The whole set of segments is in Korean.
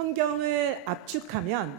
성경을 압축하면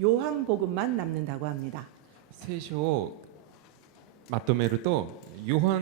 요한복음만 남는다고 합니다. 聖書をまとめるとヨハ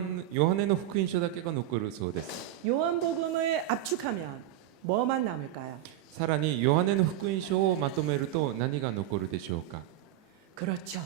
ネの福音書だけが残るそうです。 요한복음을 압축하면 뭐만 남을까요? さらにヨハネの福音書をまとめると何が残るでしょうか。 그렇죠.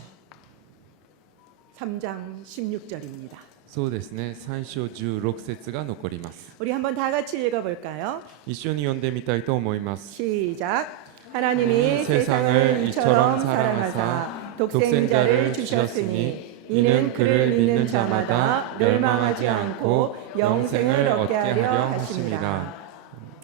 3장 16절입니다. そうですね、3章16節が残ります。 우리 한번 다 같이 읽어볼까요? 一緒に読んでみたいと思います。 시작. 하나님이 세상을 이처럼 사랑하사 독생자를 주셨으니 이는 그를 믿는 자마다 멸망하지 않고 영생을 얻게 하려 하심이라.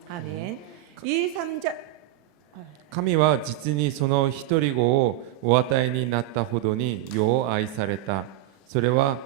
아멘. 이 3장 神は実にその一人子をお与えになったほどに世を愛された。それは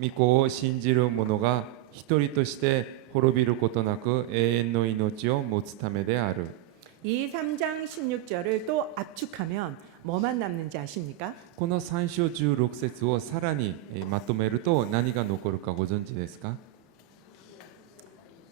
御子を信じる者が一人として滅びることなく永遠の命を持つためである。 이 3장 16절을 또 압축하면 뭐만 남는지 아십니까? この3章16節をさらにまとめると何が残るかご存知ですか？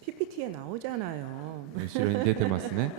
PPT에 나오잖아요. 後ろに出てますね。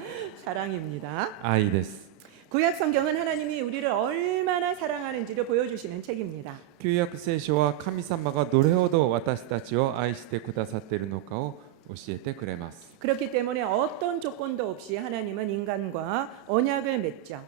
사랑입니다. 愛です。 구약 성경은 하나님이 우리를 얼마나 사랑하는지를 보여주시는 책입니다. 旧約聖書は神様がどれほど私たちを愛してくださっているのかを教えてくれます。 그렇기 때문에 어떤 조건도 없이 하나님은 인간과 언약을 맺죠.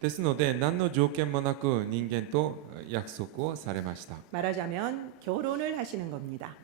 ですので何の条件もなく人間と約束をされました。 말하자면 결혼을 하시는 겁니다.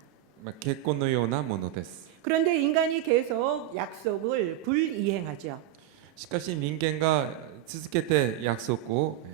結婚のようなものです。 그런데 인간이 계속 약속을 불이행하죠. しかし人間が続けて約束を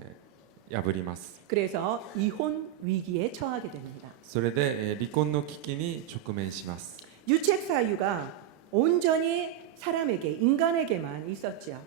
破ります。 그래서 이혼 위기에 처하게 됩니다. それで離婚の危機に直面します。 유책 사유가 온전히 사람에게 인간에게만 있었죠.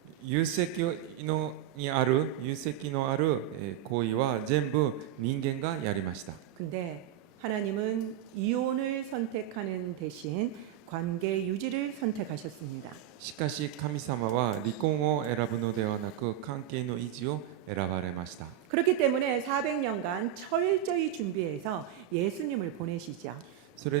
有責のある行為は全部人間がやりました。 근데 하나님은 이혼을 선택하는 대신 관계 유지를 선택하셨습니다. しかし神様は離婚を選ぶのではなく関係の維持を選ばれました。 그렇기 때문에 400년간 철저히 준비해서 예수님을 보내시죠. それ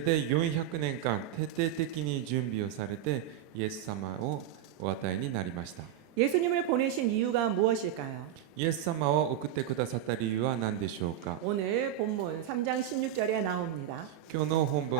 で400年間徹底的に準備をされてイエス様をお与えになりました。 예수님을 보내신 이유가 무엇일까요? イエス様を送ってくださった理由は何でしょうか。 오늘 본문 3장 16절에 나옵니다. 今日の本文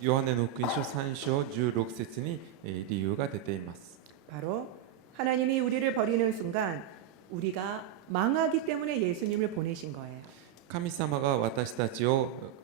ヨハネの福音書3章16節に理由が出ています。 바로 하나님이 우리를 버리는 순간 우리가 망하기 때문에 예수님을 보내신 거예요. 神様が私たちを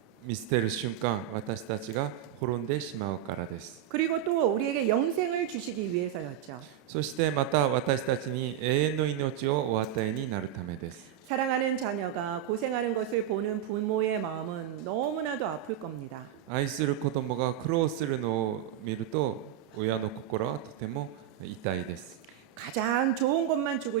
見捨てる瞬間、私たちが滅んでしまうからです。 그리고 또 우리에게 영생을 주시기 위해서였죠. そしてまた私たちに永遠の命をお与えになるためです。 사랑하는 자녀가 고생하는 것을 보는 부모의 마음은 너무나도 아플 겁니다. 愛する子供が苦労するのを見ると親の心はとても痛いです。 가장 좋은 것만 주고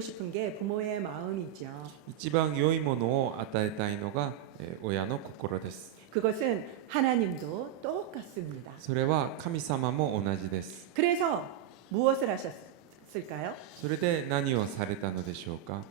싶은 게 부모의 마음이죠. 一番良いものを与えたいのが親の心です。 그것은 하나님도 똑같습니다. それは神様も同じです。 그래서 무엇을 하셨을까요? それで何をされたのでしょうか。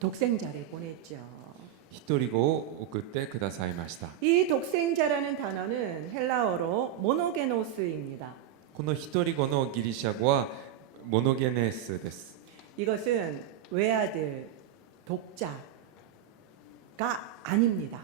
독생자를 보냈죠. 一人子を送ってくださいました。 이 독생자라는 단어는 헬라어로 모노게노스입니다. この一人子のギリシャ語はモノゲネスです。 이것은 외아들, 독자가 아닙니다.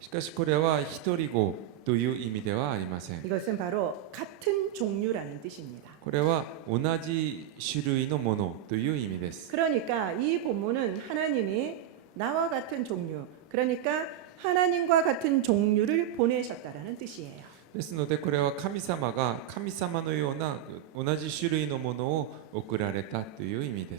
しかしこれは一人子という意味ではありません。 이것은 바로 같은 종류라는 뜻입니다. これは同じ種類のものという意味です。 그러니까 이 본문은 하나님이 나와 같은 종류, 그러니까 하나님과 같은 종류를 보내셨다라는 뜻이에요. ですのでこれは神様が神様のような同じ種類のものを送られたという意味で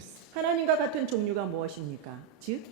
す。 하나님과 같은 종류가 무엇입니까? 즉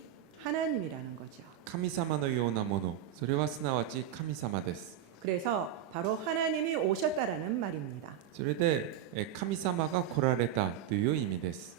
하나님이라는 거죠. 神様のようなもの、それはすなわち神様です。 그래서 바로 하나님이 오셨다라는 말입니다. それで神様が来られたという意味です。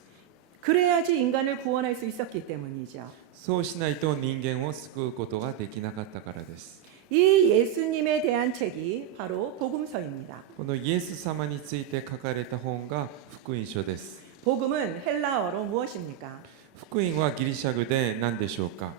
그래야지 인간을 구원할 수 있었기 때문이죠. そうしないと人間を救うことができなかったからです。 이 예수님에 대한 책이 바로 복음서입니다. このイエス様について書かれた本が福音書です。 복음은 헬라어로 무엇입니까? 福音はギリシャ語で何でしょうか。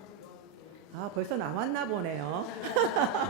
아, 벌써 남았나 보네요.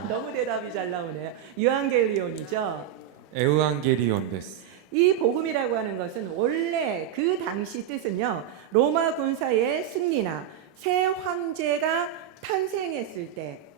너무 대답이 잘 나오네요. 유앙겔리온이죠. エウアンゲリオンです。 이 복음이라고 하는 것은 원래 그 당시 뜻은요, 로마 군사의 승리나 새 황제가 탄생했을 때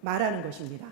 말하는 것입니다.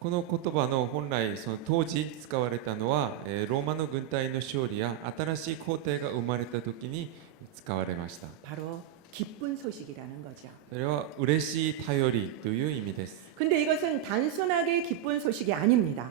この言葉の本来その当時使われたのは、ローマの軍隊の勝利や新しい皇帝が生まれた時に使われました。 바로 기쁜 소식이라는 거죠. それは嬉しい頼りという意味です。 근데 이것은 단순하게 기쁜 소식이 아닙니다.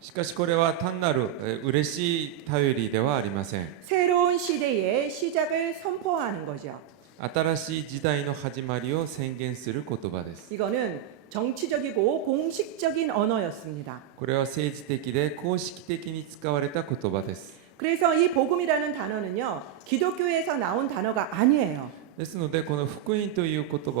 しかしこれは単なる嬉しい頼りではありません。 새로운 시대의 시작을 선포하는 거죠. 新しい時代の始まりを宣言する言葉です。 이거는 정치적이고 공식적인 언어였습니다. これは政治的で公式的に使われた言葉です。 그래서 이 복음이라는 단어는요, 기독교에서 나온 단어가 아니에요. ですのでこの福音という言葉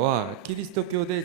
はキリスト教で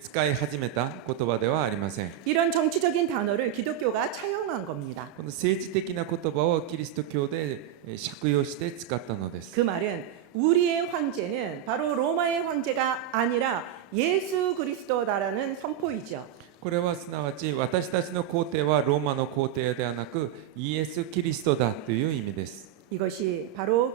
使い始めた言葉ではありません。 이런 정치적인 단어를 기독교가 차용한 겁니다. この政治的な言葉をキリスト教で借用して使ったのです。 그 말은 우리의 황제는 바로 로마의 황제가 아니라 예수 그리스도다라는 선포이죠. これはすなわち私たちの皇帝はローマの皇帝ではなくイエス・キリストだという意味です。 이것이 바로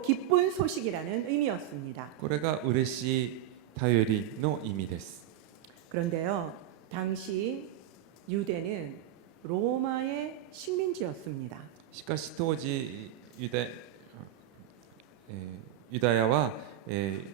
기쁜 소식이라는 의미였습니다. これが嬉しい頼りの意味です。 그런데요, 당시 유대는 로마의 식민지였습니다. しかし当時ユダヤは、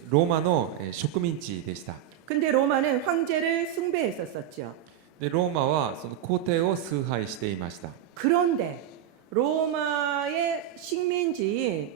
ローマの植民地でした。 근데 로마는 황제를 숭배했었죠. でローマはその皇帝を崇拝していました。 그런데 로마의 식민지인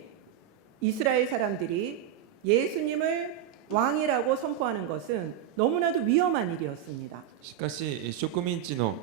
이스라엘 사람들이 예수님을 왕이라고 선포하는 것은 너무나도 위험한 일이었습니다. しかし植民地の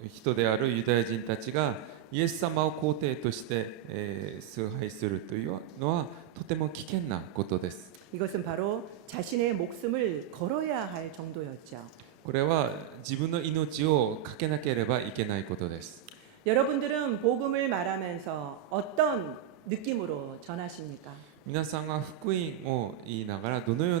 人であるユダヤ人たちがイエス様を皇帝として、崇拝するというのはとても危険なことです。 이것은 바로 자신의 목숨을 걸어야 할 정도였죠. これは自分の命をかけなければいけないことです。 여러분들은 복음을 말하면서 어떤 느낌으로 전하십니까? 皆さんが福音を言いながらどのよう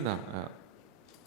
な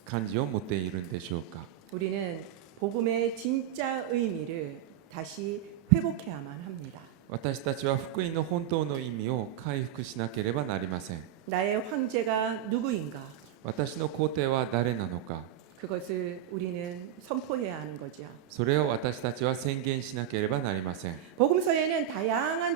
感じを持っているんでしょうか。 우리는 복음의 진짜 의미를 다시 회복해야만 합니다. 私たちは福音の本当の意味を回復しなければなりません。 나의 황제가 누구인가? 私の皇帝は誰なのか。 그것을 우리는 선포해야 하는 거죠. それを私たちは宣言しなければなりません。 복음서에는 다양한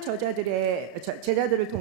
저자들을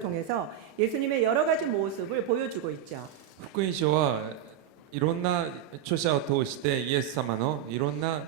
통해서 예수님의 여러 가지 모습을 보여주고 있죠. 福音書はいろんな著者を通してイエス様のいろんな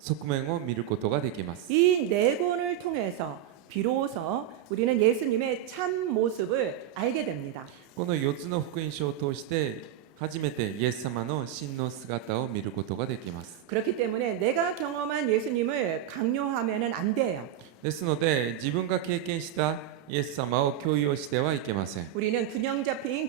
側面を見ることができます。 이 네 권을 통해서 비로소 우리는 예수님의 참 모습을 알게 됩니다. この4つの福音書を通して初めてイエス様の真の姿を見ることができます。 그렇기 때문에 내가 경험한 예수님을 강요하면은 안 돼요. ですので自分が経験したイエス様を強要してはいけません。 우리는 균형 잡힌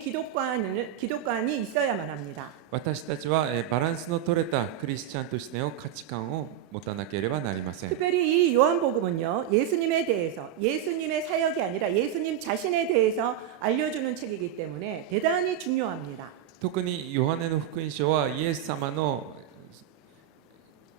기독관이 있어야만 합니다. 私たちはバランスの取れたクリスチャンとしての価値観を持たなければなりません。 특별히 이 요한복음은요, 예수님에 대해서, 예수님의 사역이 아니라 예수님 자신에 대해서 알려주는 책이기 때문에 대단히 중요합니다. 特にヨハネの福音書はイエス様が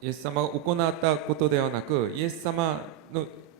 行ったことではなくイエス様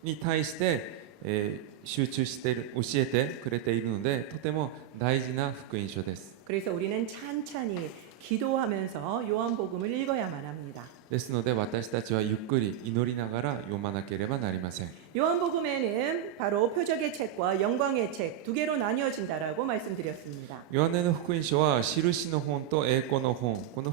に対して、集中して教えてくれているのでとても大事な福音書です。 그래서 우리는 찬찬히 기도하면서 요한복음을 읽어야만 합니다. ですので私たちはゆっくり祈りながら読まなければなりません。 요한복음에는 바로 표적의 책과 영광의 책 두 개로 나뉘어진다라고 말씀드렸습니다. ヨハネの福音書は印の本と栄光の本この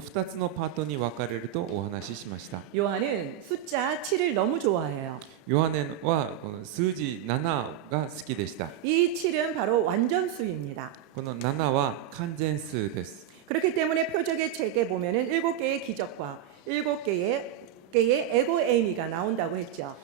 2つのパートに分かれるとお話ししました。 요한은 숫자 7을 너무 좋아해요. ヨハネはこの数字7が好きでした。 이 7은 바로 완전수입니다. この7は完全数です。 그렇기 때문에 표적의 책에 보면은 7개의 기적과 7개의 에고 에이미가 나온다고 했죠.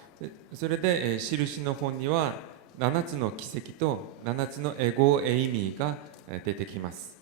それで印の本には7つの奇跡と7つのエゴエイミーが出てきます。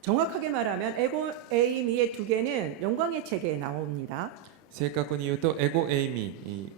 정확하게 말하면 에고 에이미의 두 개는 영광의 책에 나옵니다. 正確に言うとエゴエイミ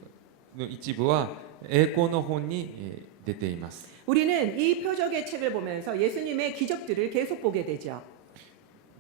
ーの一部は栄光の本に出ています。 우리는 이 표적의 책을 보면서 예수님의 기적들을 계속 보게 되죠.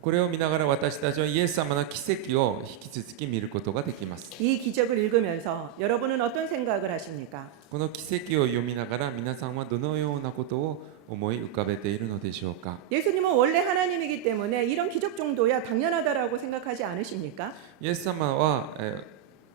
これを見ながら私たちはイエス様の奇跡を引き続き見ることができます。 이 기적을 읽으면서 여러분은 어떤 생각을 하십니까? この奇跡を読みながら皆さんはどのようなことを思い浮かべているのでしょうか。 예수님은 원래 하나님이기 때문에 이런 기적 정도야 당연하다라고 생각하지 않으십니까? イエス様は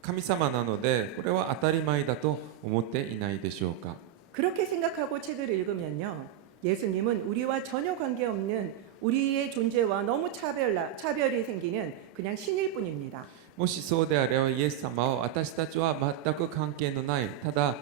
神様なのでこれは当たり前だと思っていないでしょうか。 그렇게 생각하고 책을 읽으면요. 예수님은 우리와 전혀 관계없는 우리의 존재와 너무 차별이 생기는 그냥 신일 뿐입니다. もしそうであればイエス様は私たちは全く関係のないただ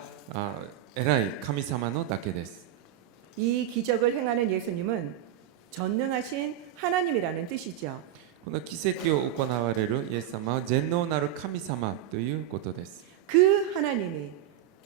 偉い神様のだけです。 이 기적을 행하는 예수님은 전능하신 하나님이라는 뜻이죠. この奇跡を行われるイエス様は全能なる神様ということです。 그 하나님이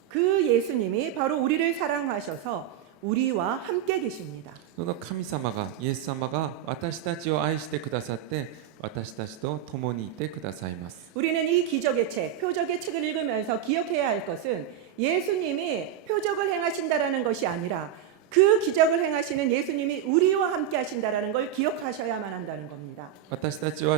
그 예수님이 바로 우리를 사랑하셔서 우리와 함께 계십니다. その神様がイエス様が私たちを愛してくださって私たちと共にいてくださいます。 우리는 이 기적의 책, 표적의 책을 읽으면서 기억해야 할 것은 예수님이 표적을 행하신다라는 것이 아니라 그 기적을 행하시는 예수님이 우리와 함께 하신다라는 걸 기억하셔야만 한다는 겁니다. 私たちは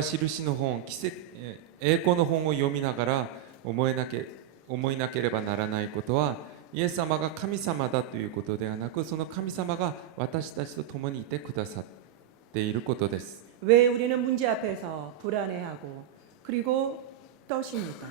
印の本、栄光の本を読みながら思いなければならないことはイエス様が神様だということではなくその神様が私たちと共にいてくださっていることです。 왜 우리는 문제 앞에서 불안해하고 그리고 떠십니까?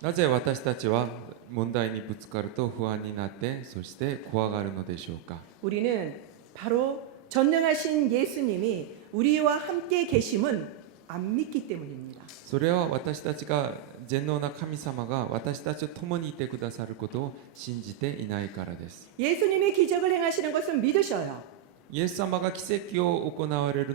なぜ私たちは問題にぶつかると不安になってそして怖がるのでしょうか。 우리는 바로 전능하신 예수님이 우리와 함께 계심은 안 믿기 때문입니다. それは私たちが全能な神様が私たちと共にいてくださることを信じていないからです。 예수님이 기적을 행하시는 것은 믿으셔요. イエス様が奇跡を行われる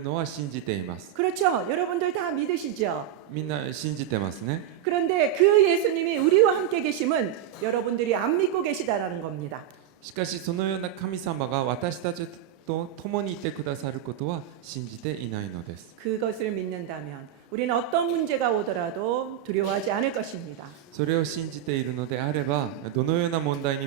のは信じています。 그렇죠. 여러분들 다 믿으시죠. みんな信じてますね。 그런데 그 예수님이 우리와 함께 계심은 여러분들이 안 믿고 계시다라는 겁니다. しかしそのような神様が私たちと共にいてくださることは信じていないのです。 그것을 믿는다면 우리는 어떤 문제가 오더라도 두려워하지 않을 것입니다. それを信じているのであればどのような問題に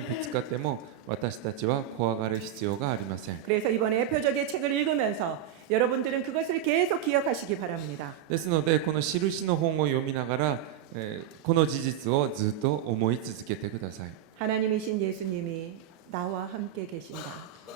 ぶつかっても私たちは怖がる必要がありません。 그래서 이번에 표적의 책을 읽으면서 여러분들은 그것을 계속 기억하시기 바랍니다. ですのでこの印の本を読みながら、この事実をずっと思い続けてください。 하나님이신 예수님이 나와 함께 계신다.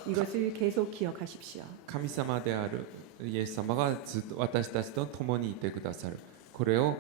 이것을 계속 기억하십시오. 神様であるイエス様がずっと私たちと共にいてくださるこれを、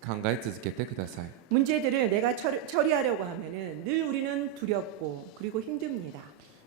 考え続けてください。 문제들을 내가 처리하려고 하면은 늘 우리는 두렵고 그리고 힘듭니다.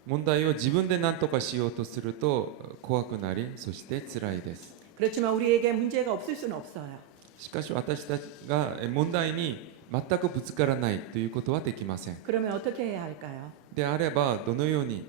問題を自分で何とかしようとすると怖くなりそして辛いです。 그렇지만 우리에게 문제가 없을 수는 없어요. しかし私たちが問題に全くぶつからないということはできません。 그러면 어떻게 해야 할까요? であればどのように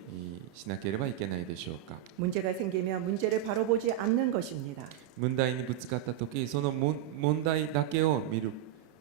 しなければいけないでしょうか。 문제가 생기면 문제를 바로 보지 않는 것입니다. 問題にぶつかった時その問題だけを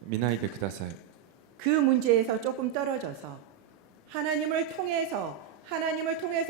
見ないでください。 그 문제에서 조금 떨어져서 하나님을 통해서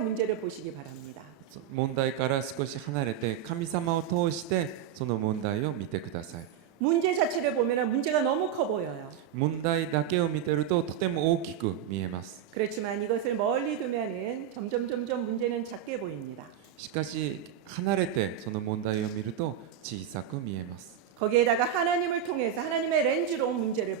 문제를 보시기 바랍니다. 問題から少し離れて神様を通してその問題を見てください。 문제 자체를 보면 문제가 너무 커 보여요. 問題だけを見てるととても大きく見えます。 그렇지만 이것을 멀리 두면은 점점 문제는 작게 보입니다. しかし離れてその問題を見ると小さく見えます。 거기에다가 하나님을 통해서 하나님의 렌즈로 문제를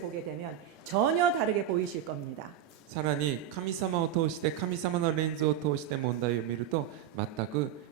보게 되면 전혀 다르게 보이실 겁니다. さらに神様を通して神様のレンズを通して問題を見ると全く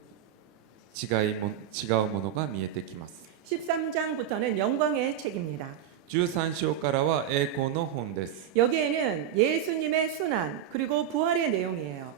違うものが見えてきます。 13장부터는 영광의 책입니다. 13章からは栄光の本です。 여기에는 예수님의 순환 그리고 부활의 내용이에요.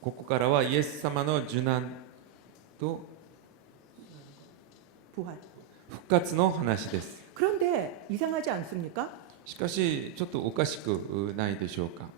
ここからはイエス様の受難と 부활. 復活の話です。 그런데 이상하지 않습니까? しかしちょっとおかしくないでしょうか。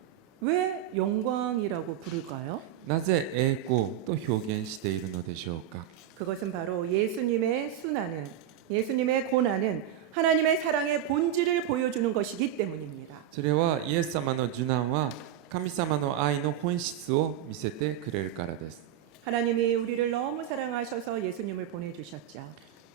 왜 영광이라고 부를까요? なぜ栄光と表現しているのでしょうか。 그것은 바로 예수님의 순환은 예수님의 고난은 하나님의 사랑의 본질을 보여주는 것이기 때문입니다. それはイエス様の受難は神様の愛の本質を見せてくれるからです。 하나님이 우리를 너무 사랑하셔서 예수님을 보내주셨죠.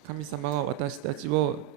神様は私たちを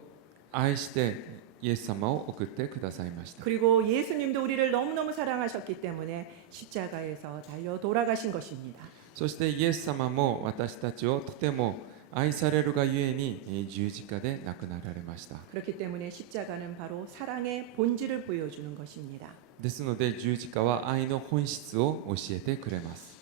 愛してイエス様を送ってくださいました。 그리고 예수님도 우리를 너무너무 사랑하셨기 때문에 십자가에서 달려 돌아가신 것입니다. そしてイエス様も私たちをとても愛されるがゆえに十字架で亡くなられました。 그렇기 때문에 십자가는 바로 사랑의 본질을 보여주는 것입니다. ですので十字架は愛の本質を教えてくれます。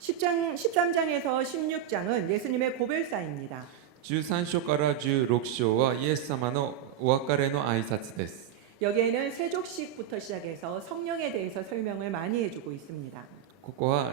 13장에서 16장은 예수님의 고별사입니다. 13章から16章はイエス様のお別れの挨拶です。 여기에는 세족식부터 시작해서 성령에 대해서 설명을 많이 해주고 있습니다. ここは、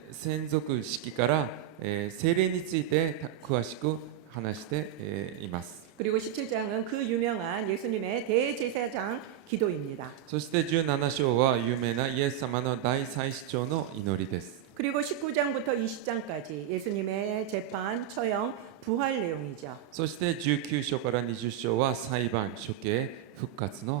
専属式から、聖霊について詳しく話して、います。 그리고 17장은 그 유명한 예수님의 대제사장 기도입니다. そして17章は有名なイエス様の大祭司長の祈りです。 그리고 19장부터 20장까지 예수님의 재판, 처형, 부활 내용이죠. そして19章から20章は裁判、処刑、復活の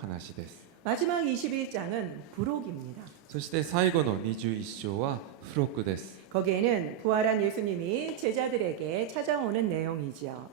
話です。 마지막 21장은 부록입니다. そして最後の21章は付録です。 거기에는 부활한 예수님이 제자들에게 찾아오는 내용이죠.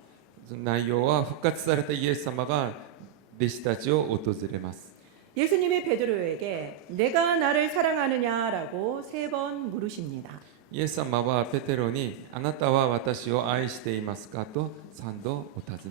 内容は復活されたイエス様が弟子たちを訪れます。 예수님이 베드로에게 내가 나를 사랑하느냐라고 3번 물으십니다. イエス様はペテロにあなたは私を愛していますかと3度お尋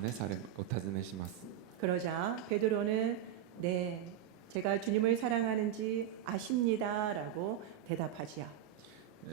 ねします。 그러자 베드로는 네, 제가 주님을 사랑하는지 아십니다라고 대답하지요.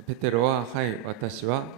ペテロははい、私は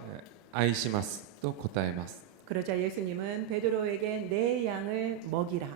愛しますと答えます。 그러자 예수님은 베드로에게 내 양을 먹이라,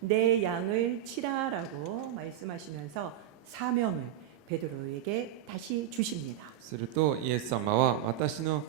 내 양을 치라라고 말씀하시면서 사명을 베드로에게 다시 주십니다. するとイエス様は私の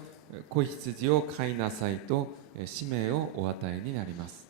子羊を飼いなさいと使命をお与えになります。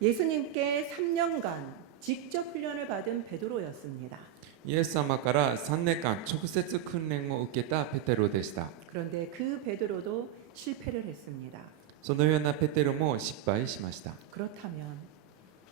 예수님께 3년간 직접 훈련을 받은 베드로였습니다. イエス様から3年間直接訓練を受けたペテロでした。 그런데 그 베드로도 실패를 했습니다. そのようなペテロも失敗しました。 그렇다면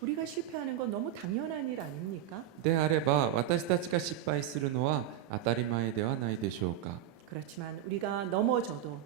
우리가 실패하는 건 너무 당연한 일 아닙니까? であれば私たちが失敗するのは当たり前ではないでしょうか。 그렇지만 우리가 넘어져도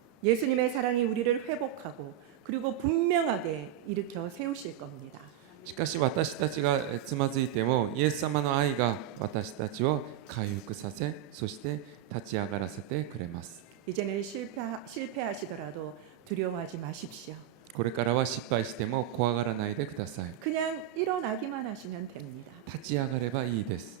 예수님의 사랑이 우리를 회복하고 그리고 분명하게 일으켜 세우실 겁니다. しかし私たちがつまずいてもイエス様の愛が私たちを回復させ、そして立ち上がらせてくれます。 이제는 실패하시더라도 두려워하지 마십시오. これからは失敗しても怖がらないでください。 그냥 일어나기만 하시면 됩니다. 立ち上がればいいです。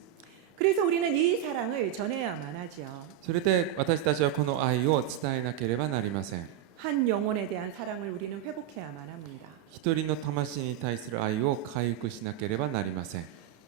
그래서 우리는 이 사랑을 전해야만 하죠. それで私たちはこの愛を伝えなければなりません。 한 영혼에 대한 사랑을 우리는 회복해야만 합니다. 一人の魂に対する愛を回復しなければなりません。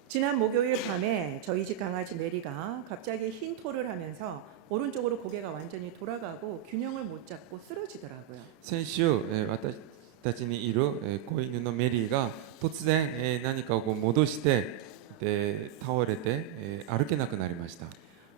지난 목요일 밤에 저희 집 강아지 메리가 갑자기 흰 토를 하면서 오른쪽으로 고개가 완전히 돌아가고 균형을 못 잡고 쓰러지더라고요. 先週、私たちにいる、子犬のメリーが突然、何かをこう戻してで倒れて、歩けなくなりました。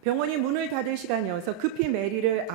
병원이 문을 닫을 시간이어서 급히 메리를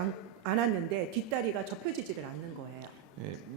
안았는데 뒷다리가 접혀지지를 않는 거예요.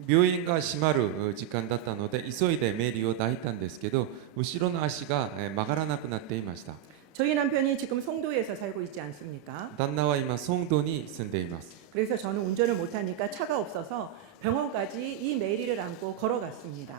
病院が閉まる時間だったので急いでメリーを抱いたんですけど後ろの足が曲がらなくなっていました。 저희 남편이 지금 송도에서 살고 있지 않습니까? 旦那は今ソンドに住んでいます。 그래서 저는 운전을 못하니까 차가 없어서 병원까지 이 메리를 안고 걸어갔습니다.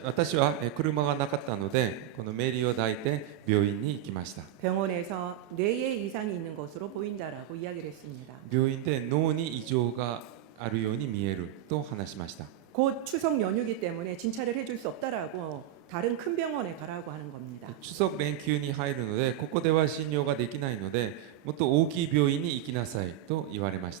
私は車がなかったのでこのメリーを抱いて病院に行きました。 병원에서 뇌에 이상이 있는 것으로 보인다라고 이야기를 했습니다. 病院で脳に異常があるように見えると話しました。 곧 추석 연휴기 때문에 진찰을 해줄 수 없다라고 다른 큰 병원에 가라고 하는 겁니다. 추석連休に入るのでここでは診療ができないのでもっと大きい病院に行きなさいと言われまし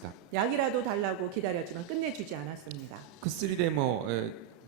た。 약이라도 달라고 기다렸지만 끝내주지 않았습니다. 薬でも、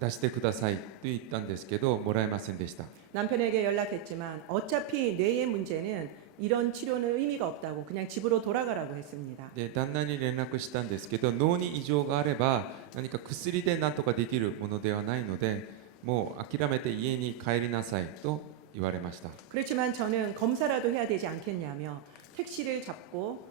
出してくださいと言ったんですけどもらえませんでした。 남편에게 연락했지만 어차피 뇌의 문제는 이런 치료는 의미가 없다고 그냥 집으로 돌아가라고 했습니다. で旦那に連絡したんですけど脳に異常があれば何か薬で何とかできるものではないのでもう諦めて家に帰りなさいと言われました。 그렇지만 저는 검사라도 해야 되지 않겠냐며 택시를 잡고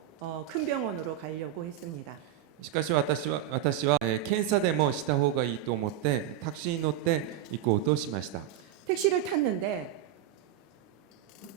큰 병원으로 가려고 했습니다. しかし私は、検査でもした方がいいと思ってタクシーに乗って行こうとしました。 택시를 탔는데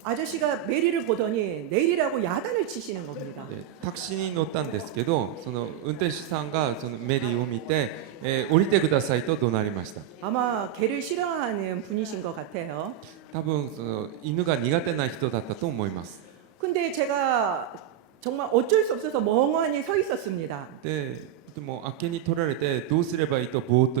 아저씨가 메리를 보더니 내리라고 야단을 치시는 겁니다. でタクシーに乗ったんですけどその運転手さんがそのメリーを見て、降りてくださいと怒鳴りました。 아마 개를 싫어하는 분이신 것 같아요. 多分その犬が苦手な人だったと思います。 근데 제가 정말 어쩔 수 없어서 멍하니 서 있었습니다. ででもあっけに取られてどうすればいいとぼーっと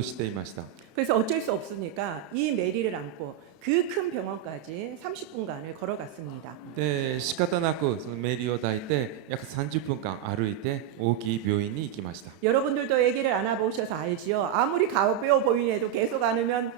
していました。 그래서 어쩔 수 없으니까 이 메리를 안고 그 큰 병원까지 30분간을 걸어갔습니다. で仕方なくそのメリーを抱いて約30分間歩いて大きい病院に行きました。 여러분들도 아기를 안아보셔서 알지요. 아무리 가벼워 보이해도 계속 안으면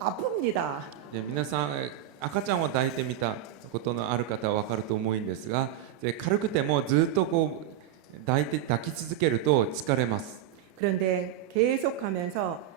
아픕니다. で皆さん赤ちゃんを抱いてみたことのある方は分かると思うんですが、で軽くてもずっとこう抱き続けると疲れます。 그런데 계속하면서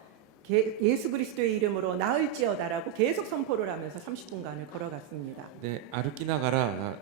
예수 그리스도의 이름으로 나을지어다라고 계속 선포를 하면서 30분간을 걸어갔습니다. で歩きながら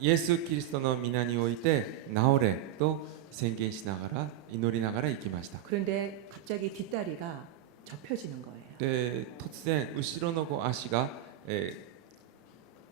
イエス・キリストの皆において治れと宣言しながら祈りながら行きました。 그런데 갑자기 뒷다리가 접혀지는 거예요. で突然後ろのこう足が、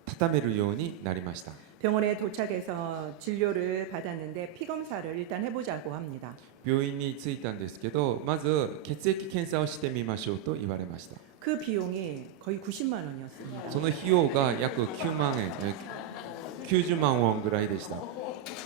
畳めるようになりました。 병원에 도착해서 진료를 받았는데 피 검사를 일단 해보자고 합니다. 病院に着いたんですけど、まず血液検査をしてみましょうと言われました。 그 비용이 거의 90만 원이었습니다. その費用が約9万円、90万ウォンぐらいでした。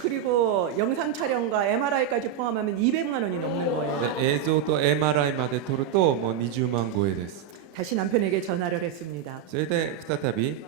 그리고 영상 촬영과 MRI까지 포함하면 200만 원이 넘는 거예요. で映像と MRI まで撮るともう20万超えです。 다시 남편에게 전화를 했습니다. それで再び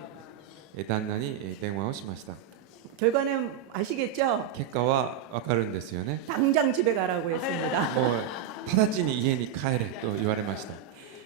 旦那に電話をしました。 결과는 아시겠죠? 結果は分かるんですよね。 당장 집에 가라고 했습니다. もう直ちに家に帰れと言われました。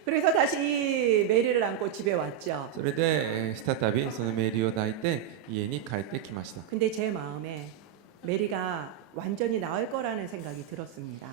그래서 다시 메리를 안고 집에 왔죠. それで再びそのメリーを抱いて家に帰ってきました。 근데 제 마음에 메리가 완전히 나을 거라는 생각이 들었습니다.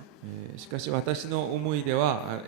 しかし私の思いでは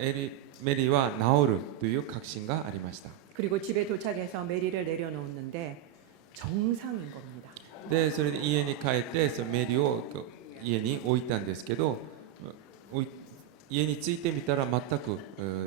メリーは治るという確信がありました。 그리고 집에 도착해서 메리를 내려놓는데 정상인 겁니다. でそれで家に帰ってそのメリーを家に置いたんですけど、家に着いてみたら全く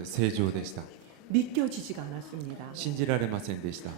正常でした。 믿겨지지가 않았습니다. 信じられませんでした。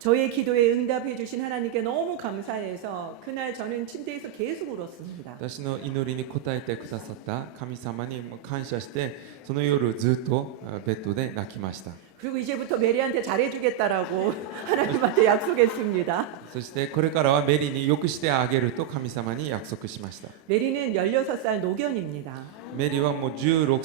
저의 기도에 응답해 주신 하나님께 너무 감사해서 그날 저는 침대에서 계속 울었습니다. 私の祈りに応えてくださった神様にも感謝して、その夜ずっとベッドで泣きました。 그리고 이제부터 메리한테 잘해주겠다라고 하나님한테 약속했습니다. そしてこれからはメリーによくしてあげると神様に約束しました。 메리는 16살 노견입니다. メリーはもう16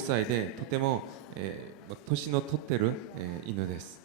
歳でとても、年の取ってる、犬です。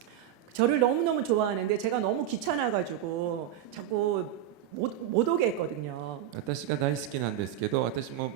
저를 너무너무 좋아하는데 제가 너무 귀찮아가지고 자꾸 못 오게 했거든요. 私が大好きなんですけど、私も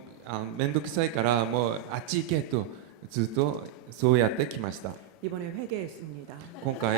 面倒くさいからもうあっち行けとずっとそうやってきました。 이번에 회개했습니다. 今回、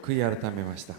悔い改めました。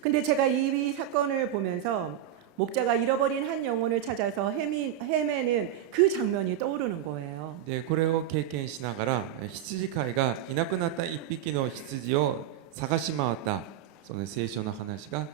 근데 제가 이 사건을 보면서 목자가 잃어버린 한 영혼을 찾아서 헤매는 그 장면이 떠오르는 거예요. でこれを経験しながら羊飼いがいなくなった一匹の羊を探し回ったその聖書の話が、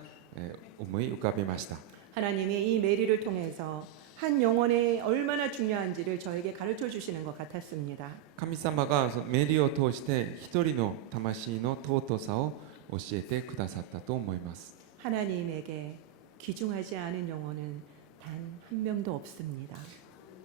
思い浮かびました。 하나님이 이 메리를 통해서 한 영혼이 얼마나 중요한지를 저에게 가르쳐 주시는 것 같았습니다. 神様がそのメリーを通して一人の魂の尊さを教えてくださったと思います。 하나님에게 귀중하지 않은 영혼은 단 한 명도 없습니다.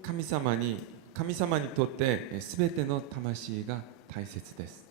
神様にとって全ての魂が大切です。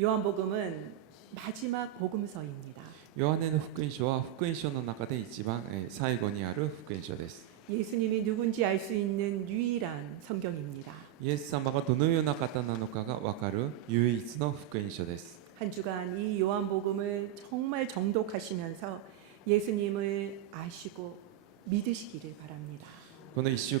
요한복음은 마지막 복음서입니다. ヨハネの福音書は福音書の中で一番最後にある福音書です。 예수님이 누군지 알 수 있는 유일한 성경입니다. イエス様がどのような方なのかが分かる唯一の福音書です。 한 주간 이 요한복음을 정말 정독하시면서 예수님을 아시고 믿으시기를 바랍니다. この1週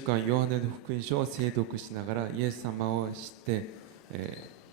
間、ヨハネの福音書を精読しながらイエス様を知って、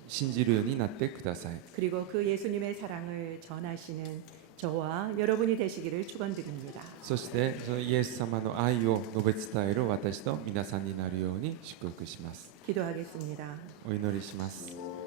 信じるようになってください。 그리고 그 예수님의 사랑을 전하시는 저와 여러분이 되시기를 축원드립니다. そしてそのイエス様の愛を述べ伝える私と皆さんになるように祝福します。 기도하겠습니다. お祈りします。